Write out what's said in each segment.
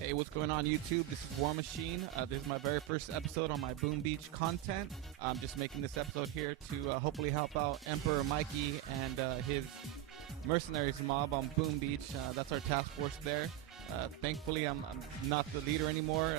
Hey, what's going on YouTube? This is War Machine. This is my very first episode on my Boom Beach content. I'm just making this episode here to hopefully help out Emperor Mikey and his mercenaries mob on Boom Beach. That's our task force there. Thankfully, I'm not the leader anymore.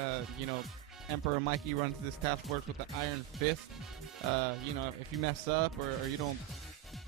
Emperor Mikey runs this task force with the iron fist. If you mess up or you don't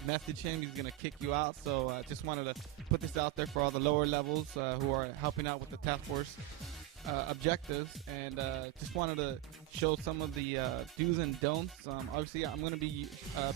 message him, he's gonna kick you out. So I just wanted to put this out there for all the lower levels who are helping out with the task force objectives, and just wanted to show some of the do's and don'ts. Obviously, I'm gonna be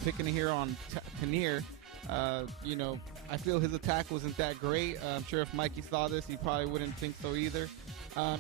picking here on Tanir. I feel his attack wasn't that great. I'm sure if Mikey saw this, he probably wouldn't think so either.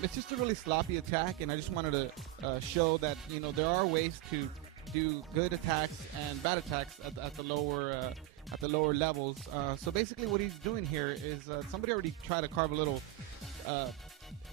It's just a really sloppy attack, and I just wanted to show that there are ways to do good attacks and bad attacks at the lower levels. So basically, what he's doing here is somebody already tried to carve a little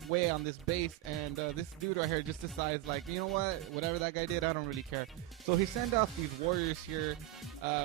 way on this base, and this dude right here just decides, like, you know what, whatever that guy did, I don't really care. So he sent out these warriors here,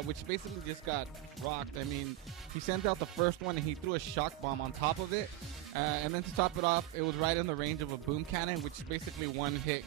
which basically just got rocked. I mean, he sent out the first one and he threw a shock bomb on top of it. And then to top it off, it was right in the range of a boom cannon, which basically one hit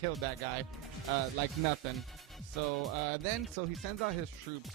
killed that guy like nothing. So he sends out his troops.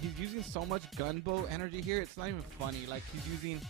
He's using so much gunboat energy here, it's not even funny. Like, he's using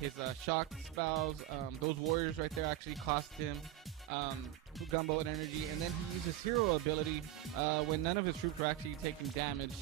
his shock spells. Those warriors right there actually cost him gunboat energy, and then he uses hero ability when none of his troops are actually taking damage.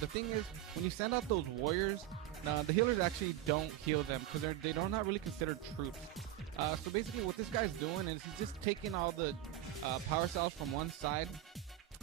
The thing is, when you send out those warriors, the healers actually don't heal them because they're not really considered troops. So basically what this guy's doing is he's just taking all the power cells from one side,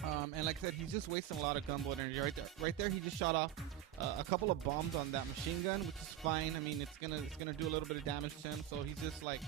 and like I said, he's just wasting a lot of gunboat energy right there. He just shot off a couple of bombs on that machine gun, which is fine. I mean, it's gonna do a little bit of damage to him, so he's just like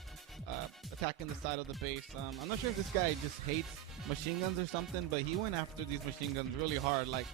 attacking the side of the base. I'm not sure if this guy just hates machine guns or something, but he went after these machine guns really hard. Like,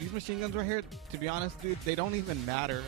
these machine guns right here, to be honest, dude, they don't even matter.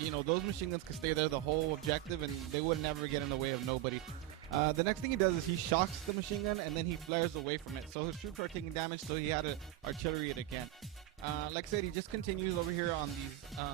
Those machine guns could stay there the whole objective and they would never get in the way of nobody. The next thing he does is he shocks the machine gun and then he flares away from it. So his troops are taking damage, so he had to artillery it again. Like I said, he just continues over here on these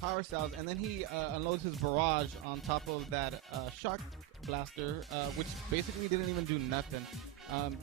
power cells, and then he unloads his barrage on top of that shock blaster, which basically didn't even do nothing.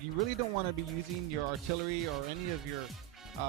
You really don't want to be using your artillery or any of your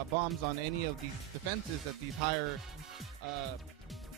bombs on any of these defenses at these higher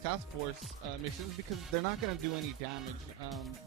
task force missions, because they're not going to do any damage.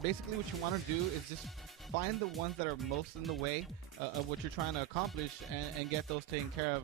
Basically what you want to do is just find the ones that are most in the way of what you're trying to accomplish, and get those taken care of.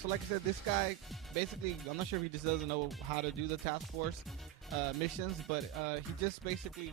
So like I said, this guy basically, I'm not sure if he just doesn't know how to do the task force missions, but he just basically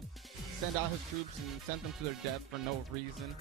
sent out his troops and sent them to their death for no reason.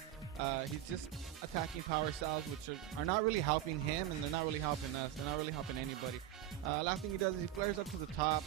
He's just attacking power cells, which are not really helping him, and they're not really helping us. They're not really helping anybody. Last thing he does is he flares up to the top.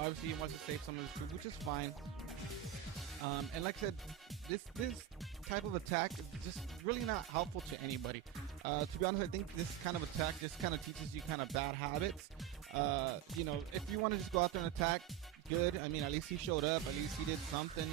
Obviously he wants to save some of his troops, which is fine. And like I said, this type of attack is just really not helpful to anybody. To be honest, I think this kind of attack just kind of teaches you kind of bad habits. If you want to just go out there and attack, good. I mean, at least he showed up. At least he did something,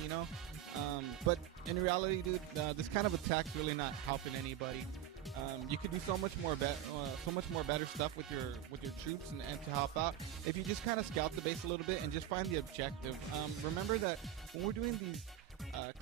But in reality, dude, this kind of attack's really not helping anybody. You could do so much more better stuff with your troops and to help out if you just kind of scout the base a little bit and just find the objective. Remember that when we're doing these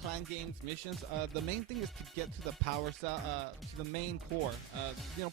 clan games missions, the main thing is to get to the power cell, to the main core.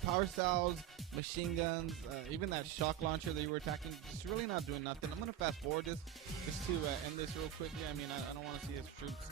Power cells, machine guns, even that shock launcher that you were attacking, just really not doing nothing. I'm gonna fast forward this just to end this real quickly. I mean, I don't want to see his troops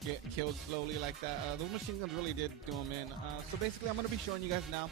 get killed slowly like that. Those machine guns really did do him in. So basically, I'm gonna be showing you guys now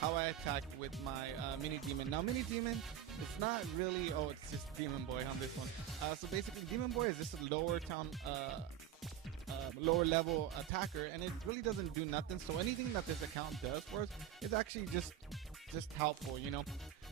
how I attacked with my mini demon. Now, mini demon, it's not really, it's just demon boy on this one. So basically, demon boy is just a lower level attacker, and it really doesn't do nothing. So anything that this account does for us is actually just helpful.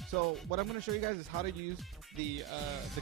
So what I'm going to show you guys is how to use the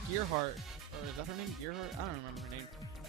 Gearheart, or is that her name, Gearheart? I don't remember her name.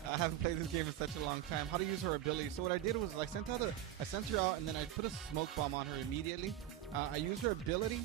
I haven't played this game in such a long time. How to use her ability. So what I did was I sent her out, and then I put a smoke bomb on her immediately. I used her ability,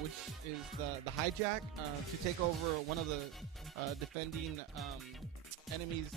which is the hijack, to take over one of the defending enemies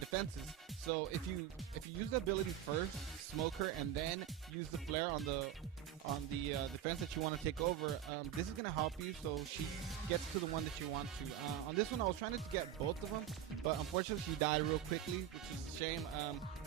defenses. So if you use the ability first, smoke her, and then use the flare on the defense that you want to take over, this is going to help you so she gets to the one that you want to. On this one, I was trying to get both of them, but unfortunately she died real quickly, which is a shame.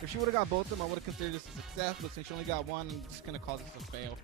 If she would have got both of them, I would have considered this a success, but since she only got one, it's just going to cause this a fail.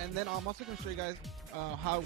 And then I'm also going to show you guys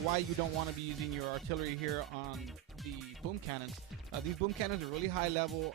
why you don't want to be using your artillery here on the boom cannons. These boom cannons are really high level,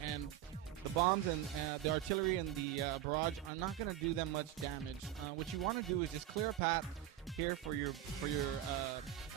and the bombs and the artillery and the barrage are not going to do them much damage. What you want to do is just clear a path here for your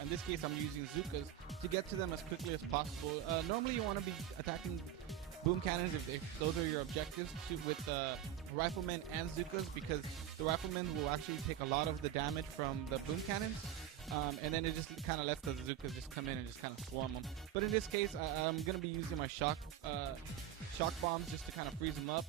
in this case I'm using Zookas, to get to them as quickly as possible. Normally you want to be attacking boom cannons if those are your objectives with riflemen and Zookas, because the riflemen will actually take a lot of the damage from the boom cannons. And then it just kind of lets the Zookas just come in and just kind of swarm them. But in this case, I'm going to be using my shock bombs just to kind of freeze them up.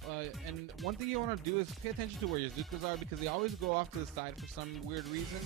And one thing you want to do is pay attention to where your Zookas are, because they always go off to the side for some weird reason.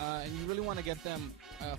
And you really want to get them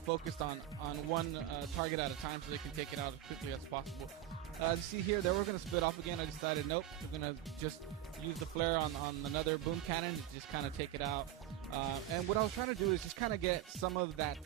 focused on one target at a time so they can take it out as quickly as possible. You see here, they were going to split off again. I decided, nope, we're going to just use the flare on another boom cannon to just kind of take it out. And what I was trying to do is just kind of get some of that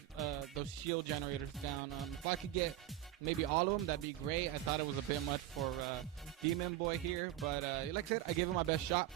those shield generators down. If I could get maybe all of them, that'd be great. I thought it was a bit much for Demon Boy here, but like I said, I gave him my best shot.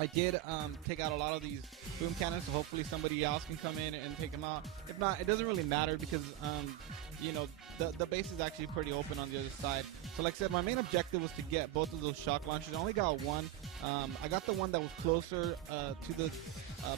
I did take out a lot of these boom cannons, so hopefully somebody else can come in and take them out. If not, it doesn't really matter, because you know, the base is actually pretty open on the other side. So like I said, my main objective was to get both of those shock launchers. I only got one. I got the one that was closer to the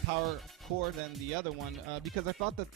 power core than the other one, because I thought that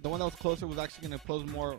the one that was closer was actually going to pose more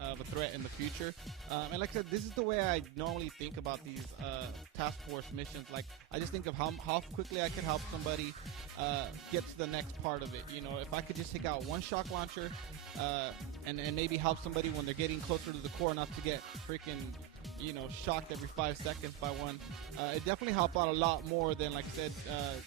of a threat in the future. And like I said, this is the way I normally think about these task force missions. Like, I just think of how quickly I can help somebody get to the next part of it. You know, if I could just take out one shock launcher and maybe help somebody when they're getting closer to the core, not to get freaking, you know, shocked every 5 seconds by one. It definitely helped out a lot more than, like I said,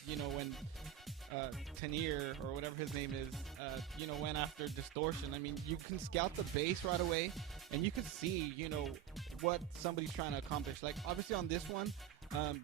you know, when Tenier or whatever his name is, you know, went after Distortion. I mean, you can scout the base right away, and you can see, you know, what somebody's trying to accomplish. Like, obviously on this one,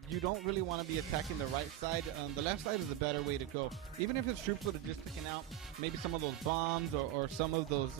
you don't really want to be attacking the right side. The left side is a better way to go. Even if his troops would have just taken out maybe some of those bombs or some of those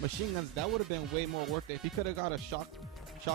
machine guns, that would have been way more worth it. If he could have got a shock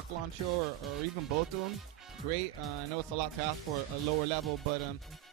launcher or even both of them, great. I know it's a lot to ask for a lower level, but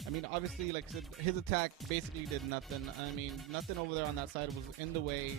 I mean, obviously, like I said, his attack basically did nothing. I mean, nothing over there on that side was in the way.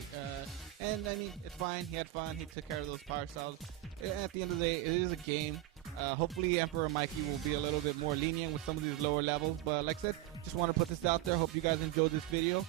And I mean, it's fine. He had fun. He took care of those power cells. At the end of the day, it is a game. Hopefully, Emperor Mikey will be a little bit more lenient with some of these lower levels. But like I said, just want to put this out there. Hope you guys enjoyed this video.